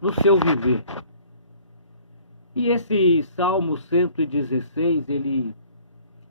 no seu viver. E esse Salmo 116, ele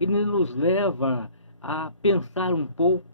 nos leva a pensar um pouco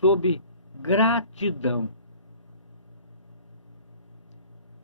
sobre gratidão.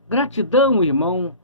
Gratidão, irmão,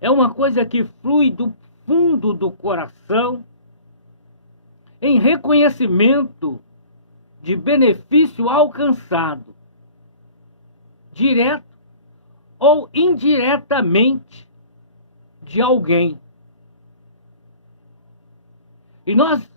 é uma coisa que flui do fundo do coração em reconhecimento de benefício alcançado, direto ou indiretamente, de alguém. E nós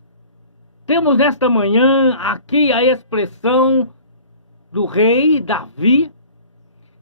temos nesta manhã aqui a expressão do rei Davi,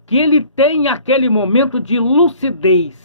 que ele tem aquele momento de lucidez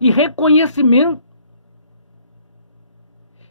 e reconhecimento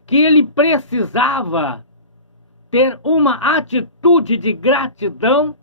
que ele precisava ter uma atitude de gratidão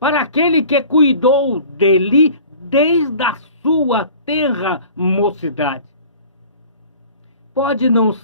para aquele que cuidou dele desde a sua tenra mocidade.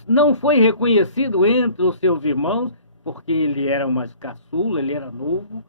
Não foi reconhecido entre os seus irmãos, porque ele era mais caçula, ele era novo.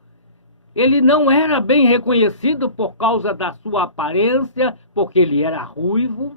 Ele não era bem reconhecido por causa da sua aparência, porque ele era ruivo.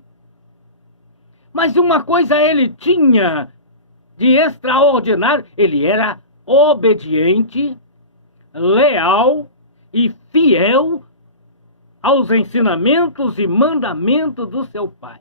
Mas uma coisa ele tinha de extraordinário: ele era obediente, leal e fiel aos ensinamentos e mandamentos do seu pai.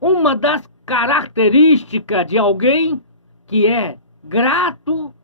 Uma das características de alguém que é grato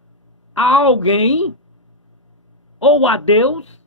a alguém ou a Deus,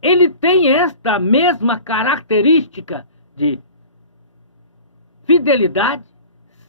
ele tem esta mesma característica de fidelidade,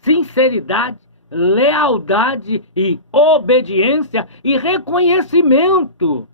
sinceridade, lealdade e obediência e reconhecimento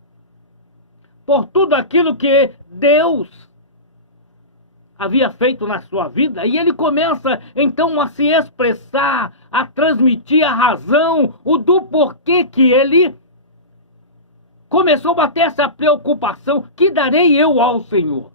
por tudo aquilo que Deus havia feito na sua vida. E ele começa então a se expressar, a transmitir a razão, o do porquê que ele começou a ter essa preocupação: que darei eu ao Senhor?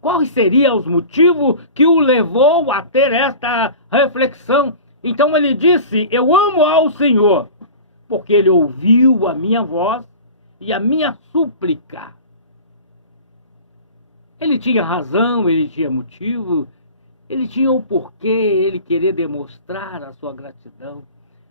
Quais seriam os motivos que o levou a ter esta reflexão? Então ele disse: eu amo ao Senhor, porque ele ouviu a minha voz e a minha súplica. Ele tinha razão, ele tinha motivo, ele tinha o porquê, ele querer demonstrar a sua gratidão.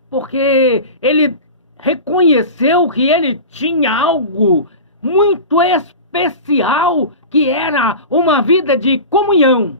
Porque ele reconheceu que ele tinha algo muito especial, que era uma vida de comunhão.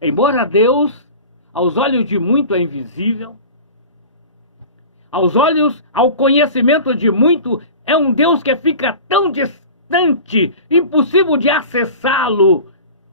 Embora Deus, aos olhos de muito, é invisível, ao conhecimento de muito, é um Deus que fica tão distante, impossível de acessá-lo,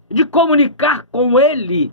de comunicar com ele.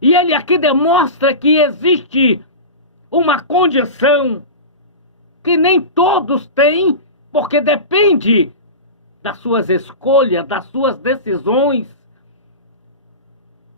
E ele aqui demonstra que existe uma condição que nem todos têm, porque depende das suas escolhas, das suas decisões.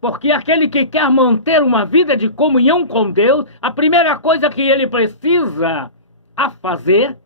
Porque aquele que quer manter uma vida de comunhão com Deus, a primeira coisa que ele precisa a fazer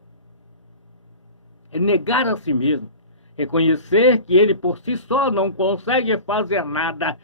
é negar a si mesmo, reconhecer que ele por si só não consegue fazer nada.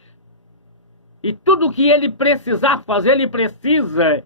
E tudo que ele precisar fazer, ele precisa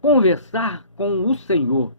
conversar com o Senhor.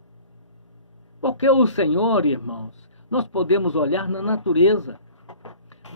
Porque o Senhor, irmãos, nós podemos olhar na natureza.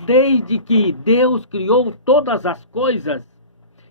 Desde que Deus criou todas as coisas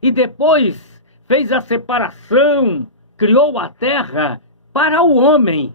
e depois fez a separação, criou a terra para o homem.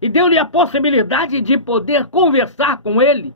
E deu-lhe a possibilidade de poder conversar com ele,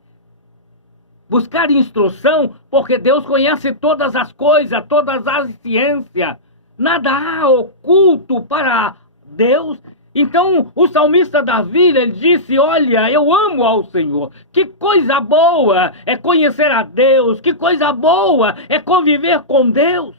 buscar instrução, porque Deus conhece todas as coisas, todas as ciências. Nada há oculto para Deus. Então o salmista Davi, ele disse: olha, eu amo ao Senhor. Que coisa boa é conhecer a Deus, que coisa boa é conviver com Deus.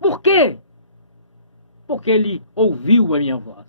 Por quê? Porque ele ouviu a minha voz.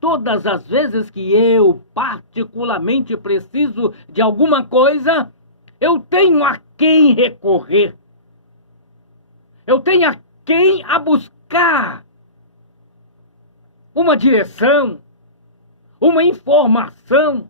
Todas as vezes que eu particularmente preciso de alguma coisa, eu tenho a quem recorrer. Eu tenho a quem a buscar uma direção, uma informação,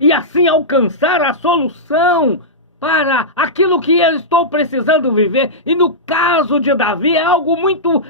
e assim alcançar a solução para aquilo que eu estou precisando viver. E no caso de Davi é algo muito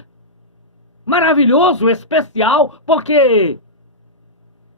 maravilhoso, especial, porque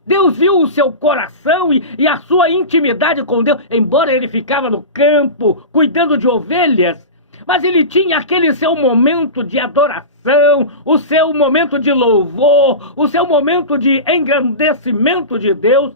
Deus viu o seu coração e a sua intimidade com Deus. Embora ele ficava no campo, cuidando de ovelhas, mas ele tinha aquele seu momento de adoração, o seu momento de louvor, o seu momento de engrandecimento de Deus,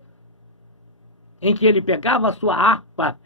em que ele pegava a sua harpa.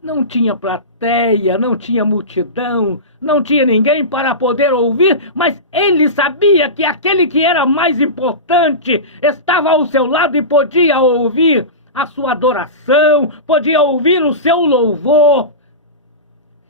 Não tinha plateia, não tinha multidão, não tinha ninguém para poder ouvir, mas ele sabia que aquele que era mais importante estava ao seu lado e podia ouvir a sua adoração, podia ouvir o seu louvor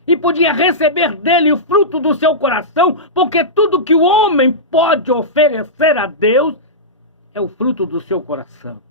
e podia receber dele o fruto do seu coração, porque tudo que o homem pode oferecer a Deus é o fruto do seu coração.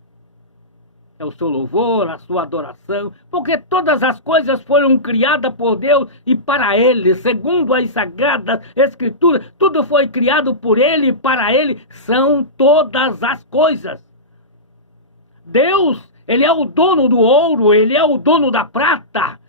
É o seu louvor, a sua adoração, porque todas as coisas foram criadas por Deus e para Ele, segundo as Sagradas Escrituras, tudo foi criado por Ele e para Ele são todas as coisas. Deus, Ele é o dono do ouro, Ele é o dono da prata.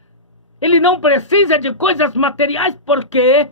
Ele não precisa de coisas materiais porque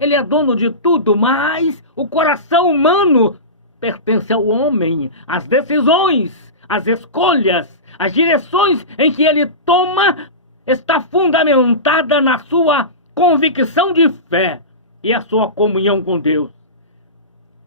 Ele é dono de tudo, mas o coração humano pertence ao homem, as decisões, as escolhas, as direções em que ele toma está fundamentada na sua convicção de fé e a sua comunhão com Deus.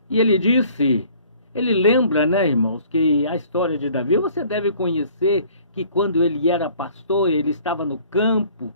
E ele disse, ele lembra, né, irmãos, que a história de Davi, você deve conhecer que quando ele era pastor, ele estava no campo,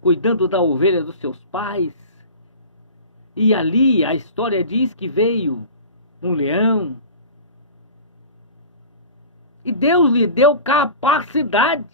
cuidando da ovelha dos seus pais, e ali a história diz que veio um leão, e Deus lhe deu capacidade.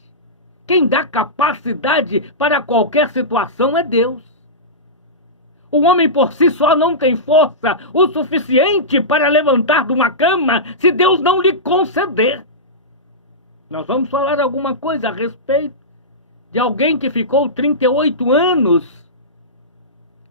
Quem dá capacidade para qualquer situação é Deus. O homem por si só não tem força o suficiente para levantar de uma cama se Deus não lhe conceder. Nós vamos falar alguma coisa a respeito de alguém que ficou 38 anos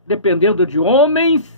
dependendo de homens,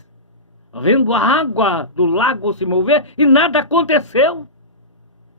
vendo a água do lago se mover e nada aconteceu.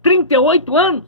38 anos.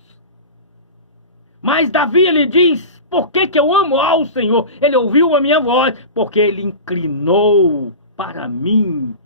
Mas Davi, ele diz, por que eu amo ao Senhor? Ele ouviu a minha voz, porque ele inclinou para mim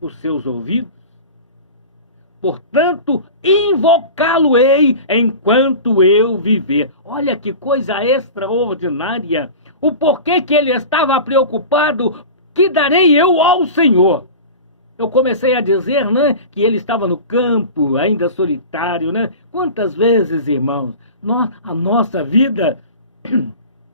os seus ouvidos. Portanto, invocá-lo-ei enquanto eu viver. Olha que coisa extraordinária. O porquê que ele estava preocupado, que darei eu ao Senhor? Eu comecei a dizer, né, que ele estava no campo, ainda solitário, né? Quantas vezes, irmãos, a nossa vida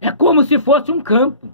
é como se fosse um campo.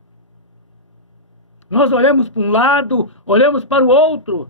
Nós olhamos para um lado, olhamos para o outro,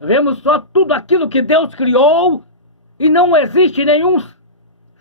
vemos só tudo aquilo que Deus criou e não existe nenhum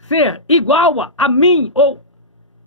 ser igual a mim ou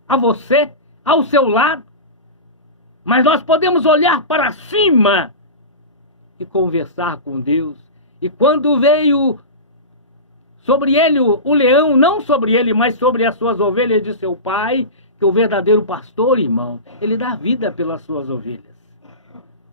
a você, ao seu lado. Mas nós podemos olhar para cima e conversar com Deus. E quando veio sobre ele o leão, não sobre ele, mas sobre as suas ovelhas de seu pai, que o verdadeiro pastor, irmão, ele dá vida pelas suas ovelhas.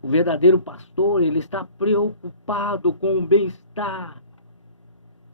O verdadeiro pastor, ele está preocupado com o bem-estar,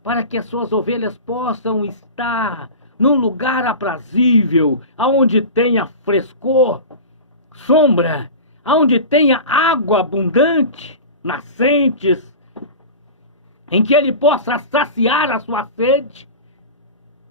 para que as suas ovelhas possam estar num lugar aprazível, aonde tenha frescor, sombra, aonde tenha água abundante, nascentes, em que ele possa saciar a sua sede.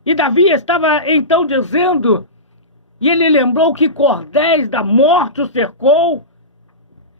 E Davi estava então dizendo, e ele lembrou que cordéis da morte o cercou,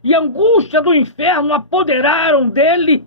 e angústia do inferno apoderaram dele,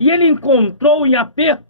e ele encontrou em aperto.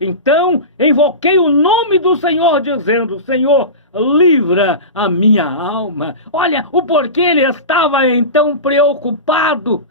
Então invoquei o nome do Senhor, dizendo, Senhor, livra a minha alma. Olha o porquê ele estava então preocupado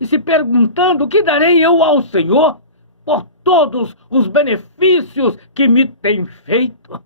e se perguntando, o que darei eu ao Senhor por todos os benefícios que me tem feito?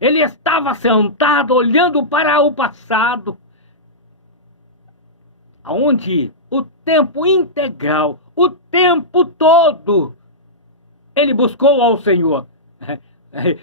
Ele estava sentado olhando para o passado, onde o tempo integral, o tempo todo, ele buscou ao Senhor.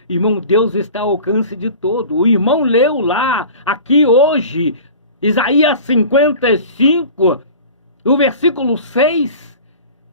Irmão, Deus está ao alcance de todo. O irmão leu lá, aqui hoje, Isaías 55, o versículo 6,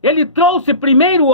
ele trouxe primeiro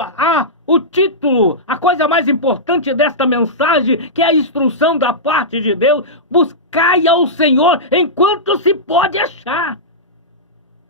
o título, a coisa mais importante desta mensagem, que é a instrução da parte de Deus: buscai ao Senhor enquanto se pode achar.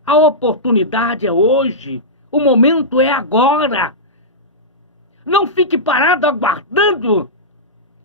A oportunidade é hoje, o momento é agora. Não fique parado aguardando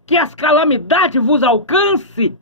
que as calamidades vos alcancem,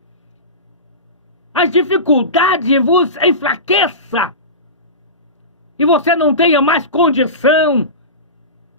as dificuldades vos enfraqueçam, e você não tenha mais condição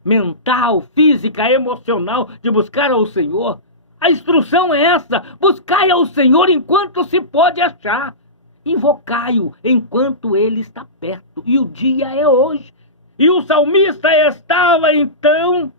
mental, física, emocional de buscar ao Senhor. A instrução é essa: buscai ao Senhor enquanto se pode achar. Invocai-o enquanto ele está perto. E o dia é hoje. E o salmista estava então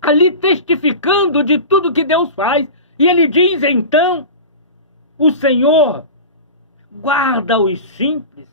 ali testificando de tudo que Deus faz. E ele diz então: o Senhor guarda os simples.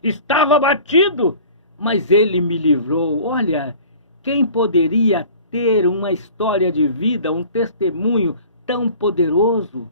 Estava abatido, mas ele me livrou. Olha, quem poderia ter uma história de vida, um testemunho tão poderoso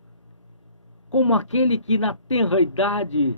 como aquele que na tenra idade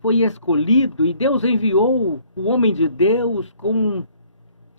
foi escolhido e Deus enviou o homem de Deus com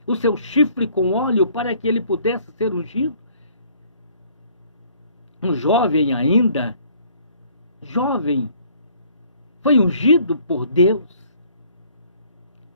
o seu chifre com óleo para que ele pudesse ser ungido? Um jovem ainda, jovem, foi ungido por Deus.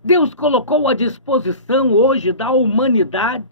Deus colocou à disposição hoje da humanidade,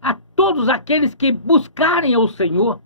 a todos aqueles que buscarem ao Senhor,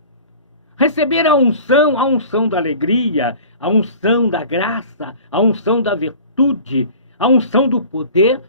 receber a unção da alegria, a unção da graça, a unção da virtude, a unção do poder,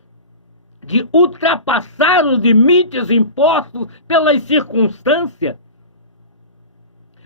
de ultrapassar os limites impostos pelas circunstâncias,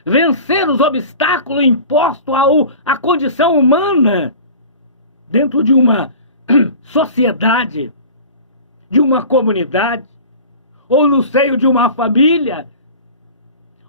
vencer os obstáculos impostos à condição humana dentro de uma sociedade, de uma comunidade, ou no seio de uma família,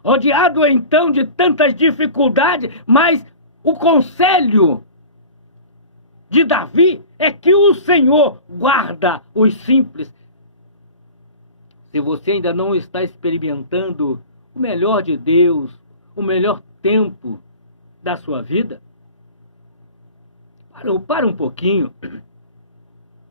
rodeado então de tantas dificuldades. Mas o conselho de Davi é que o Senhor guarda os simples. Se você ainda não está experimentando o melhor de Deus, o melhor tempo da sua vida, para um pouquinho,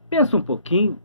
pensa um pouquinho,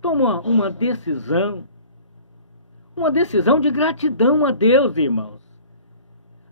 toma uma decisão de gratidão a Deus, irmãos.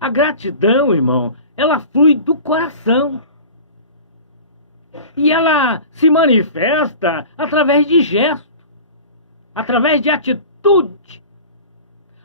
A gratidão, irmão, ela flui do coração. E ela se manifesta através de gesto, através de atitude,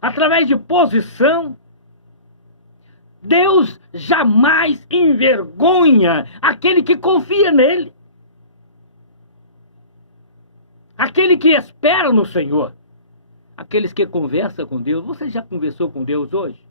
através de posição. Deus jamais envergonha aquele que confia nele, aquele que espera no Senhor, aqueles que conversam com Deus. Você já conversou com Deus hoje?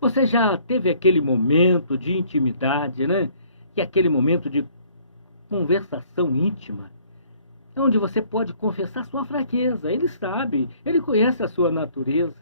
Você já teve aquele momento de intimidade, né? Que é aquele momento de conversação íntima, onde você pode confessar sua fraqueza. Ele sabe, ele conhece a sua natureza,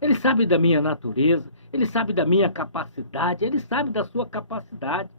ele sabe da minha natureza, ele sabe da minha capacidade, ele sabe da sua capacidade.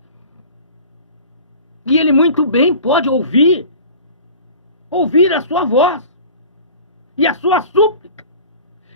E ele muito bem pode ouvir a sua voz e a sua súplica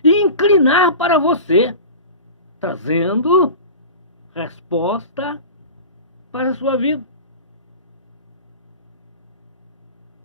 e inclinar para você, trazendo resposta para a sua vida.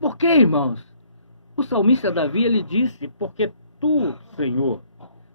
Por quê, irmãos? O salmista Davi, ele disse: porque tu, Senhor,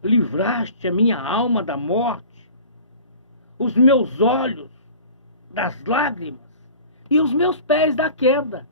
livraste a minha alma da morte, os meus olhos das lágrimas e os meus pés da queda.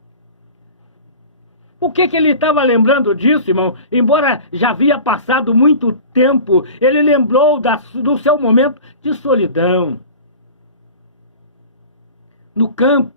Por que ele estava lembrando disso, irmão? Embora já havia passado muito tempo, ele lembrou do seu momento de solidão. No campo,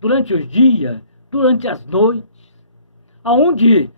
durante os dias, durante as noites, aonde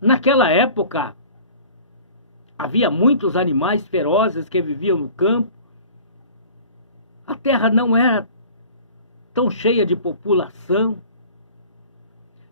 naquela época havia muitos animais ferozes que viviam no campo. A terra não era tão cheia de população.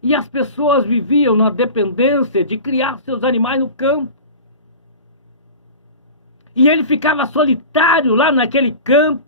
E as pessoas viviam na dependência de criar seus animais no campo. E ele ficava solitário lá naquele campo,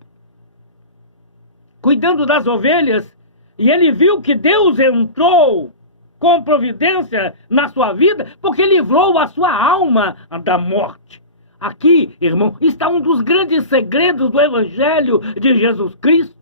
cuidando das ovelhas. E ele viu que Deus entrou com providência na sua vida, porque livrou a sua alma da morte. Aqui, irmão, está um dos grandes segredos do Evangelho de Jesus Cristo.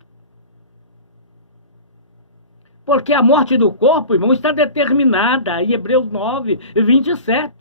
Porque a morte do corpo, irmão, está determinada em Hebreus 9, 27.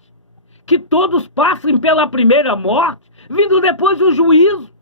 Que todos passem pela primeira morte, vindo depois o juízo.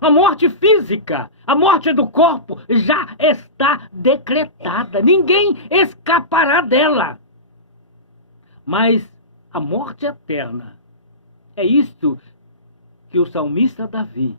A morte física, a morte do corpo já está decretada. Ninguém escapará dela. Mas a morte eterna, é isto que o salmista Davi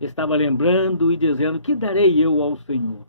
estava lembrando e dizendo: que darei eu ao Senhor?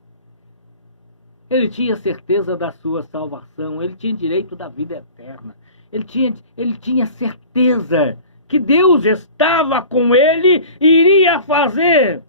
Ele tinha certeza da sua salvação, ele tinha direito da vida eterna. Ele tinha certeza que Deus estava com ele e iria fazer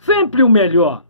sempre o melhor.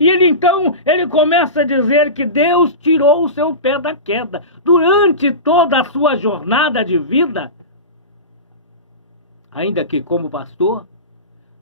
E ele começa a dizer que Deus tirou o seu pé da queda. Durante toda a sua jornada de vida, ainda que como pastor,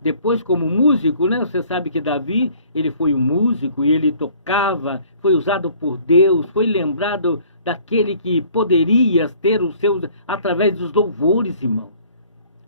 depois como músico, né? Você sabe que Davi, ele foi um músico e ele tocava, foi usado por Deus, foi lembrado daquele que poderia ter os seus, através dos louvores, irmão.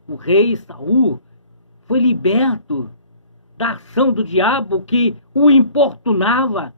O rei Saul foi liberto da ação do diabo que o importunava.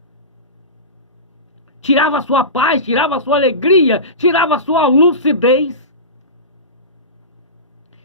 Tirava a sua paz, tirava a sua alegria, tirava a sua lucidez.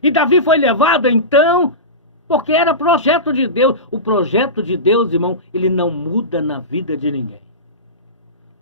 E Davi foi levado, então, porque era projeto de Deus. O projeto de Deus, irmão, ele não muda na vida de ninguém.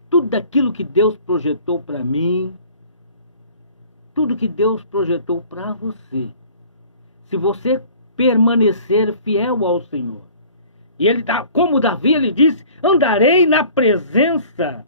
Tudo aquilo que Deus projetou para mim, tudo que Deus projetou para você, se você permanecer fiel ao Senhor. E ele, como Davi, ele disse: andarei na presença,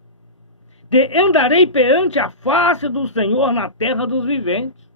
andarei perante a face do Senhor na terra dos viventes.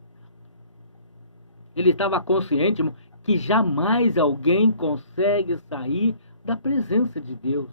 Ele estava consciente, irmão, que jamais alguém consegue sair da presença de Deus.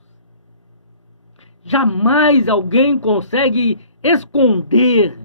Jamais alguém consegue esconder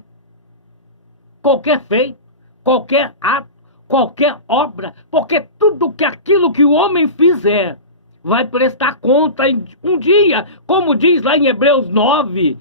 qualquer feito, qualquer ato, qualquer obra, porque tudo aquilo que o homem fizer vai prestar conta um dia, como diz lá em Hebreus 9,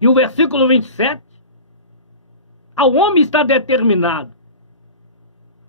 e o versículo 27, ao homem está determinado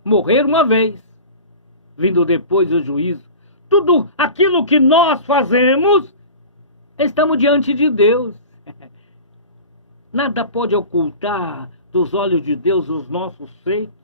morrer uma vez, vindo depois o juízo. Tudo aquilo que nós fazemos, estamos diante de Deus. Nada pode ocultar dos olhos de Deus os nossos feitos.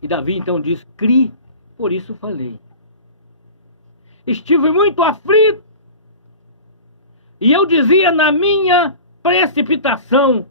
E Davi então diz: cri, por isso falei. Estive muito aflito, e eu dizia na minha precipitação: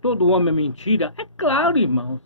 todo homem é mentira. É claro, irmãos,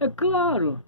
é claro.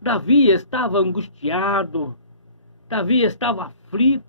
Davi estava angustiado, Davi estava aflito,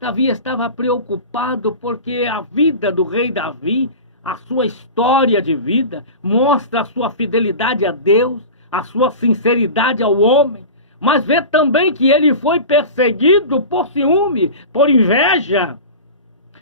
Davi estava preocupado, porque a vida do rei Davi, a sua história de vida, mostra a sua fidelidade a Deus, a sua sinceridade ao homem, mas vê também que ele foi perseguido por ciúme, por inveja.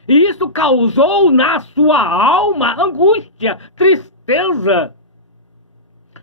E isso causou na sua alma angústia, tristeza.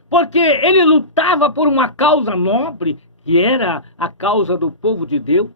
Porque ele lutava por uma causa nobre, que era a causa do povo de Deus.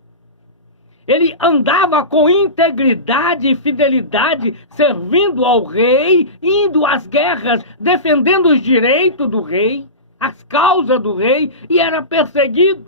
Ele andava com integridade e fidelidade, servindo ao rei, indo às guerras, defendendo os direitos do rei, as causas do rei, e era perseguido.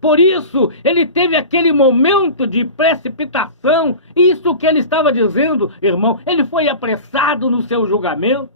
Por isso, ele teve aquele momento de precipitação. Isso que ele estava dizendo, irmão, ele foi apressado no seu julgamento.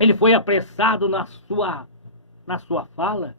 Ele foi apressado na sua fala.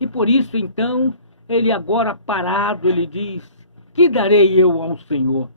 E por isso, então, ele agora parado, ele diz: que darei eu ao Senhor?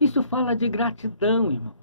Isso fala de gratidão, irmãos.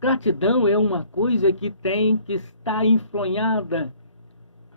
Gratidão é uma coisa que tem que estar enfronhada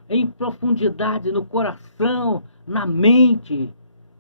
em profundidade no coração, na mente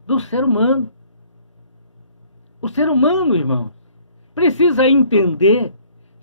do ser humano. O ser humano, irmãos, precisa entender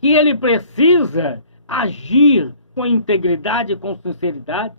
que ele precisa agir com integridade, com sinceridade.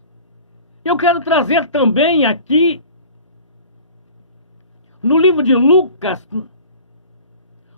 Eu quero trazer também aqui, no livro de Lucas,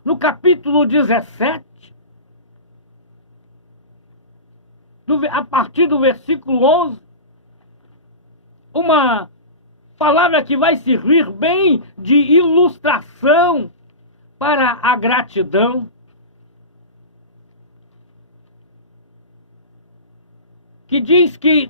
no capítulo 17, a partir do versículo 11, uma palavra que vai servir bem de ilustração para a gratidão. que diz que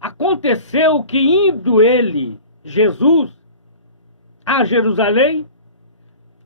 aconteceu que indo ele, Jesus, a Jerusalém,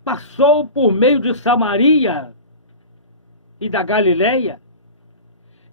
passou por meio de Samaria e da Galileia,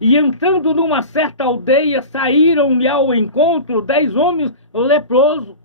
e entrando numa certa aldeia, saíram-lhe ao encontro 10 homens leprosos,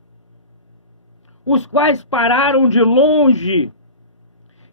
os quais pararam de longe,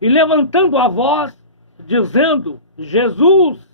e levantando a voz, dizendo: Jesus,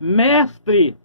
mestre,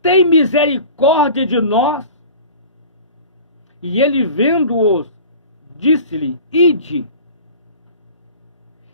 tem misericórdia de nós. E ele, vendo-os, disse-lhe: ide,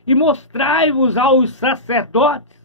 e mostrai-vos aos sacerdotes.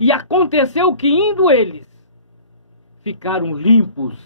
E aconteceu que, indo eles, ficaram limpos.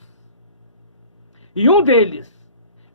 E um deles,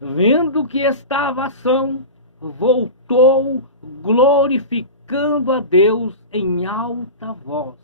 vendo que estava são, voltou, glorificando a Deus em alta voz.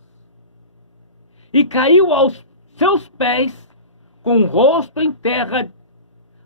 E caiu aos seus pés, com o rosto em terra,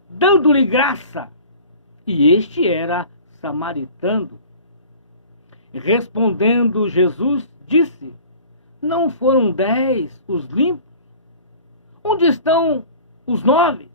dando-lhe graça. E este era samaritano. Respondendo Jesus, disse: não foram 10 os limpos? Onde estão os 9?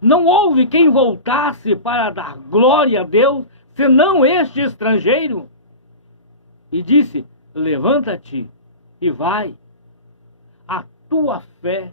Não houve quem voltasse para dar glória a Deus, senão este estrangeiro. E disse: levanta-te e vai, a tua fé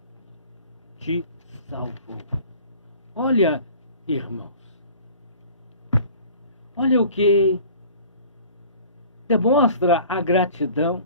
te salvou. Olha, irmãos, olha o que demonstra a gratidão.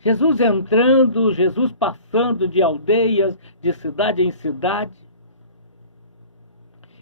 Jesus entrando, Jesus passando de aldeias, de cidade em cidade,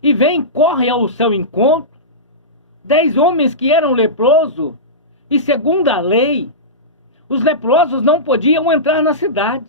e corre ao seu encontro 10 homens que eram leprosos, e segundo a lei, os leprosos não podiam entrar na cidade.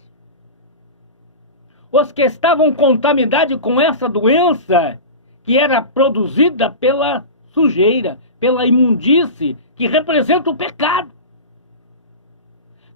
Os que estavam contaminados com essa doença, que era produzida pela sujeira, pela imundície, que representa o pecado,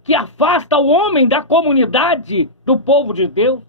que afasta o homem da comunidade do povo de Deus,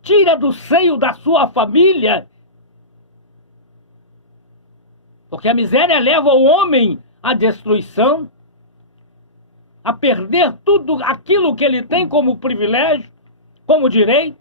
tira do seio da sua família, porque a miséria leva o homem à destruição, a perder tudo aquilo que ele tem como privilégio, como direito,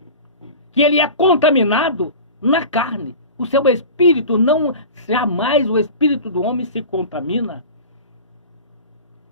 que ele é contaminado na carne. O seu espírito não, jamais o espírito do homem se contamina.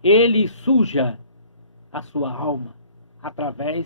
Ele suja a sua alma através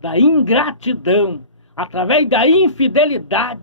da ingratidão, através da infidelidade.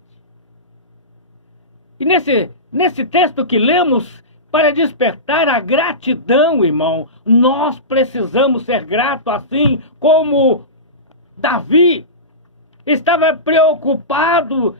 E nesse texto que lemos, para despertar a gratidão, irmão, nós precisamos ser gratos, assim como Davi estava preocupado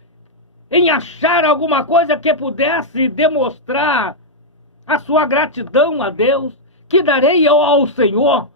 em achar alguma coisa que pudesse demonstrar a sua gratidão a Deus. Que darei eu ao Senhor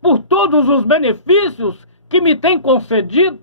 por todos os benefícios que me tem concedido?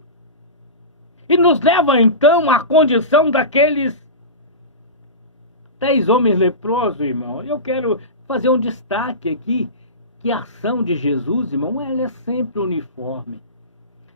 E nos leva então à condição daqueles 10 homens leprosos, irmão. Eu quero fazer um destaque aqui, que a ação de Jesus, irmão, ela é sempre uniforme.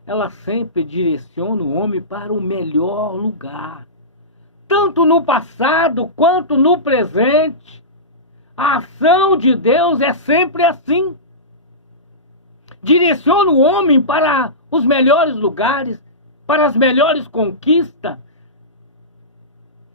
Ela sempre direciona o homem para o melhor lugar. Tanto no passado quanto no presente. A ação de Deus é sempre assim. Direciona o homem para os melhores lugares, para as melhores conquistas.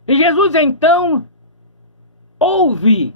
E Jesus, então, ouve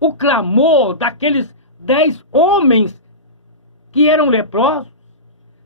o clamor daqueles 10 homens que eram leprosos,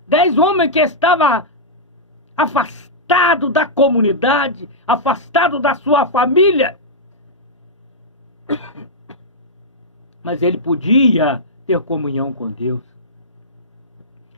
10 homens que estavam afastados da comunidade, afastados da sua família. Mas ele podia ter comunhão com Deus.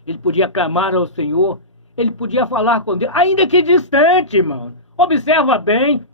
Ele podia clamar ao Senhor. Ele podia falar com Deus, ainda que distante, irmão. Observa bem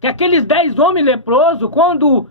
que aqueles 10 homens leprosos, quando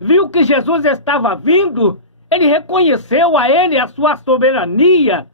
viu que Jesus estava vindo, ele reconheceu a ele a sua soberania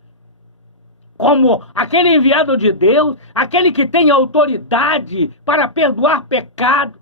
como aquele enviado de Deus, aquele que tem autoridade para perdoar pecado,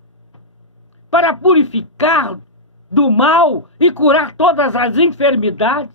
para purificar do mal e curar todas as enfermidades.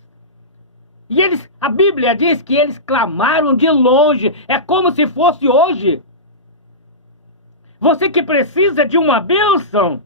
E a Bíblia diz que eles clamaram de longe, é como se fosse hoje. Você que precisa de uma bênção,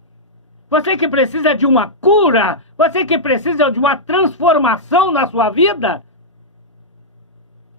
você que precisa de uma cura, você que precisa de uma transformação na sua vida,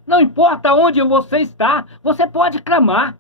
não importa onde você está, você pode clamar,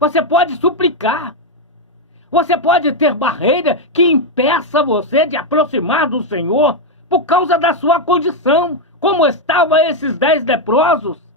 você pode suplicar, você pode ter barreira que impeça você de aproximar do Senhor por causa da sua condição, como estavam esses 10 leprosos.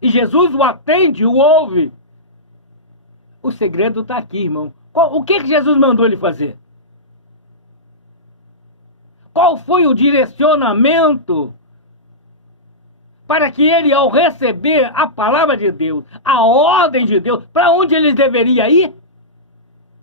E Jesus o atende, o ouve. O segredo está aqui, irmão. O que Jesus mandou ele fazer? Qual foi o direcionamento para que ele, ao receber a palavra de Deus, a ordem de Deus, para onde ele deveria ir?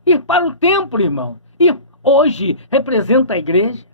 Ir para o templo, irmão. E hoje representa a igreja.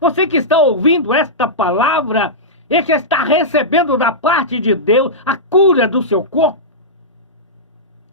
Você que está ouvindo esta palavra e que está recebendo da parte de Deus a cura do seu corpo,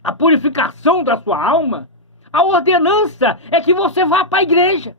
a purificação da sua alma, a ordenança é que você vá para a igreja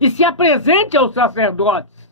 e se apresente aos sacerdotes.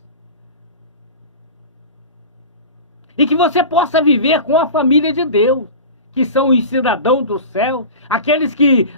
E que você possa viver com a família de Deus, que são os cidadãos do céu, aqueles que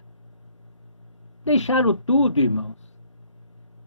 deixaram tudo, irmãos.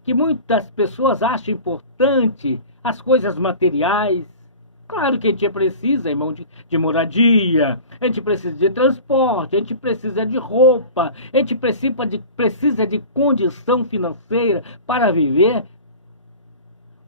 Que muitas pessoas acham importante as coisas materiais. Claro que a gente precisa, irmão, de moradia, a gente precisa de transporte, a gente precisa de roupa, a gente precisa de condição financeira para viver.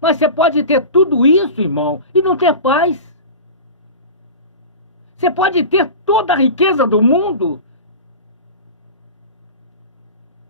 Mas você pode ter tudo isso, irmão, e não ter paz. Você pode ter toda a riqueza do mundo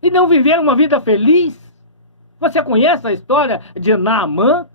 e não viver uma vida feliz. Você conhece a história de Naamã,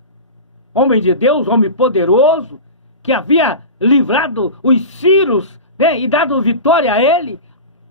homem de Deus, homem poderoso, que havia livrado os sírios, né, e dado vitória a ele?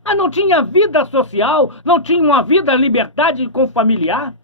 Mas não tinha vida social, não tinha uma vida liberdade com familiar,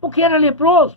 porque era leproso.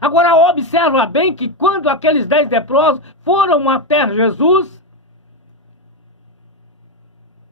Agora observa bem que quando aqueles 10 leprosos foram até Jesus,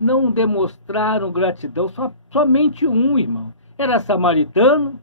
não demonstraram gratidão, somente um, irmão. Era samaritano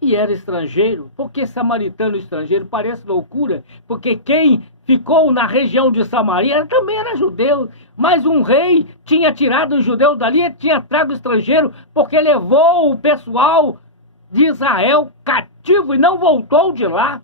e era estrangeiro. Por que samaritano e estrangeiro? Parece loucura, porque quem ficou na região de Samaria também era judeu. Mas um rei tinha tirado os judeus dali e tinha trago estrangeiro, porque levou o pessoal de Israel cativo e não voltou de lá.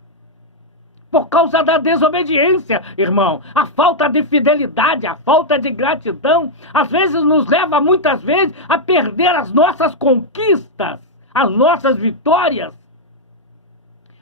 Por causa da desobediência, irmão. A falta de fidelidade, a falta de gratidão, às vezes nos leva, muitas vezes, a perder as nossas conquistas, as nossas vitórias.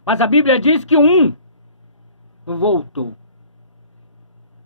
Mas a Bíblia diz que um voltou.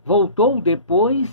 Voltou depois,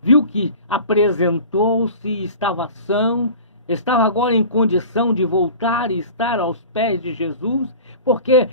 viu que apresentou-se, estava são, estava agora em condição de voltar e estar aos pés de Jesus, porque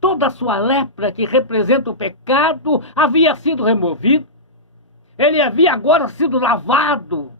toda a sua lepra, que representa o pecado, havia sido removido. Ele havia agora sido lavado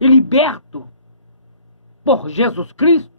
e liberto por Jesus Cristo.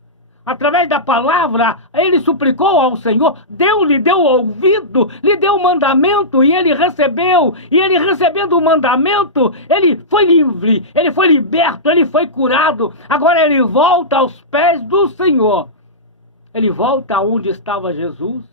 Através da palavra, ele suplicou ao Senhor, Deus lhe deu ouvido, lhe deu o mandamento e ele recebeu. E ele recebendo o mandamento, ele foi livre, ele foi liberto, ele foi curado. Agora ele volta aos pés do Senhor. Ele volta aonde estava Jesus,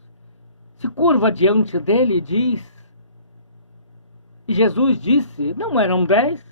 se curva diante dele e diz, e Jesus disse, não eram 10?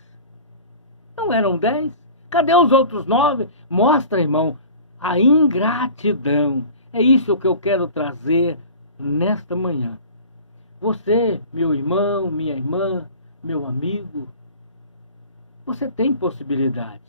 Não eram 10? Cadê os outros 9? Mostra, irmão, a ingratidão. É isso que eu quero trazer nesta manhã. Você, meu irmão, minha irmã, meu amigo, você tem possibilidade.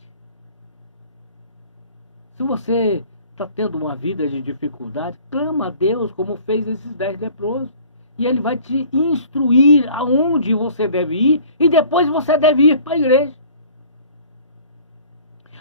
Se você está tendo uma vida de dificuldade, clama a Deus como fez esses 10 leprosos. E Ele vai te instruir aonde você deve ir e depois você deve ir para a igreja.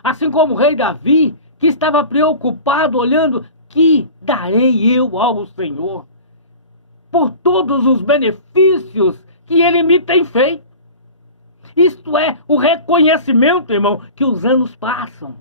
Assim como o rei Davi, que estava preocupado olhando, que darei eu ao Senhor por todos os benefícios que Ele me tem feito. Isto é o reconhecimento, irmão, que os anos passam.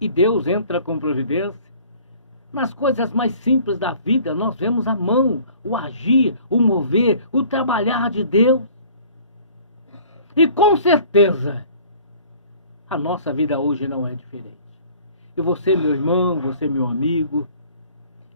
E Deus entra com providência. Nas coisas mais simples da vida, nós vemos a mão, o agir, o mover, o trabalhar de Deus. E com certeza, a nossa vida hoje não é diferente. E você, meu irmão, você, meu amigo,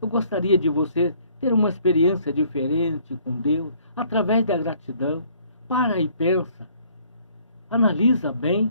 eu gostaria de você ter uma experiência diferente com Deus, através da gratidão. Para e pensa, analisa bem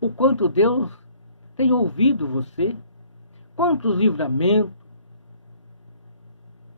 o quanto Deus tem ouvido você, quantos livramentos,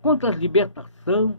quantas libertação,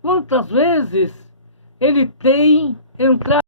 quantas vezes Ele tem entrado